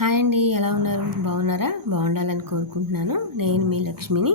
Hi అండి. ఎలా ఉన్నారు? బాగున్నారా? బాగుండాలని కోరుకుంటున్నాను. నేను మీ లక్ష్మిని.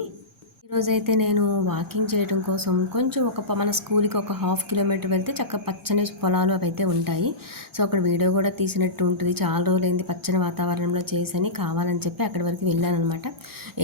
ఈరోజైతే నేను వాకింగ్ చేయడం కోసం కొంచెం మన స్కూల్‌కి ఒక హాఫ్ కిలోమీటర్ వెళ్తే పచ్చని పొలాలు అవైతే ఉంటాయి. సో, అక్కడ వీడియో కూడా తీసినట్టు ఉంటుంది. చాలా రోజులైంది పచ్చని వాతావరణంలో చేసని కావాలని చెప్పి అక్కడి వరకు వెళ్ళాననమాట.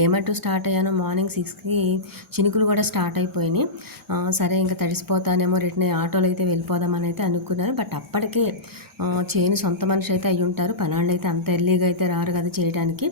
ఏమంటూ స్టార్ట్ అయ్యానో మార్నింగ్ 6కి చినుకులు కూడా స్టార్ట్ అయిపోయినాయి. సరే ఇంకా తడిసిపోతానేమో రిటర్న్ ఆటోలో అయితే వెళ్ళిపోదామని అయితే అనుకున్నాను. బట్ అప్పటికే చేను సొంత మనిషి అయితే అయ్యుంటారు. పనాళ్ళు అయితే అంత ఎర్లీగా అయితే రారు కదా చేయడానికి.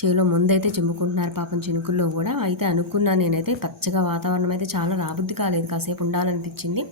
చేలో ముందైతే చిమ్ముకుంటున్నారు పాపం చినుకుల్లో కూడా. అయితే అనుకున్నాను నేనైతే పచ్చగా వాతావరణం అయితే చాలా రాబుద్ది కాలేదు. కాసేపు ఉండాలనిపించింది.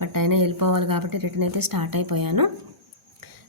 బట్ అయినా వెళ్ళిపోవాలి కాబట్టి రిటర్న్ అయితే స్టార్ట్ అయిపోయాను.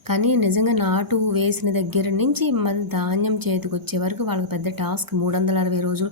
కానీ నిజంగా నాటు వేసిన దగ్గర నుంచి మళ్ళీ ధాన్యం చేతికొచ్చే వరకు వాళ్ళకి పెద్ద టాస్క్. 360 రోజులు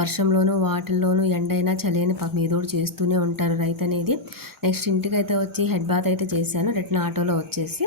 వర్షంలోనూ వాటిల్లోనూ ఎండైనా చలైనా పాపం ఏదో ఒకటి చేస్తూనే ఉంటారు రైతు అనేది. నెక్స్ట్ ఇంటికైతే వచ్చి హెడ్ బాత్ అయితే చేశాను. రిటర్న్ ఆటోలో వచ్చేసి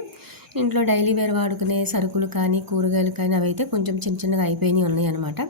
ఇంట్లో డైలీ వేర్ వాడుకునే సరుకులు కానీ కూరగాయలు కానీ అవి అయితే కొంచెం చిన్నగా అయిపోయినాయి ఉన్నాయి అనమాట.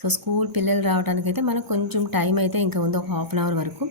సో స్కూల్ పిల్లలు రావడానికైతే మనకు కొంచెం టైం అయితే ఇంకా ఉంది, ఒక హాఫ్ అన్ అవర్ వరకు.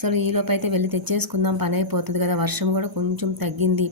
సో ఈలోపు అయితే వెళ్ళి తెచ్చేసుకుందాం, పని అయిపోతుంది కదా. వర్షం కూడా కొంచెం తగ్గింది,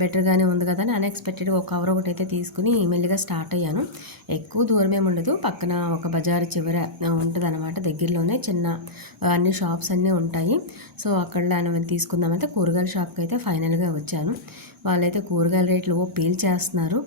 బెటర్గానే ఉంది కదా అని అన్ఎక్స్పెక్టెడ్గా ఒక కవర్ ఒకటి అయితే తీసుకుని మెల్లిగా స్టార్ట్ అయ్యాను. ఎక్కువ దూరం ఏమి ఉండదు, పక్కన ఒక బజారు చివర ఉంటుంది అనమాట. దగ్గరలోనే చిన్న అన్ని షాప్స్ అన్నీ ఉంటాయి. సో అక్కడ తీసుకుందామంటే కూరగాయల షాప్కి అయితే ఫైనల్గా వచ్చాను. వాళ్ళైతే కూరగాయల రేట్లు పీల్చేస్తున్నారు.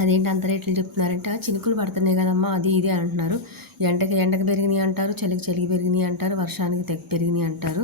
అదేంటి అంత రేట్లు చెప్తున్నారంటే, చినుకులు పడుతున్నాయి కదమ్మా అది ఇది అంటున్నారు. ఎండకి పెరిగినాయి అంటారు, చలికి పెరిగినాయి అంటారు, వర్షానికి పెరిగినాయి అంటారు.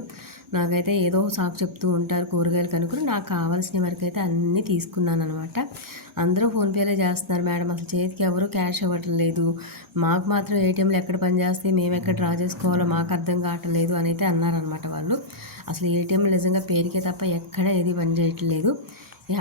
నాకైతే ఏదో సాకు చెప్తూ ఉంటారు కూరగాయలు కనుక్కుని. నాకు కావాల్సిన వరకు అయితే అన్నీ తీసుకున్నాను అనమాట. అందరూ ఫోన్పేలే చేస్తున్నారు మేడం, అసలు చేతికి ఎవరు క్యాష్ ఇవ్వటం లేదు, మాకు మాత్రం ఏటీఎంలు ఎక్కడ పని చేస్తాయి, మేము ఎక్కడ డ్రా చేసుకోవాలో మాకు అర్థం కావట్లేదు అని అయితే అన్నారనమాట వాళ్ళు. అసలు ఏటీఎంలు నిజంగా పేరుకే తప్ప ఎక్కడ ఏది పని చేయట్లేదు.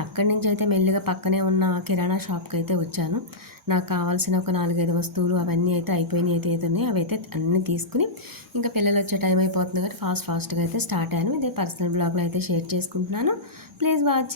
అక్కడి నుంచి అయితే మెల్లిగా పక్కనే ఉన్న కిరాణా షాప్కి అయితే వచ్చాను. నాకు కావాల్సిన ఒక 4-5 వస్తువులు అవన్నీ అయితే అయిపోయినాయి, అయితే ఉన్నాయి అవి అయితే అన్నీ తీసుకుని ఇంకా పిల్లలు వచ్చే టైం అయిపోతుంది కాబట్టి ఫాస్ట్గా అయితే స్టార్ట్ అయ్యాను. ఇదే పర్సనల్ బ్లాగ్లో అయితే షేర్ చేసుకుంటున్నాను. Please watch.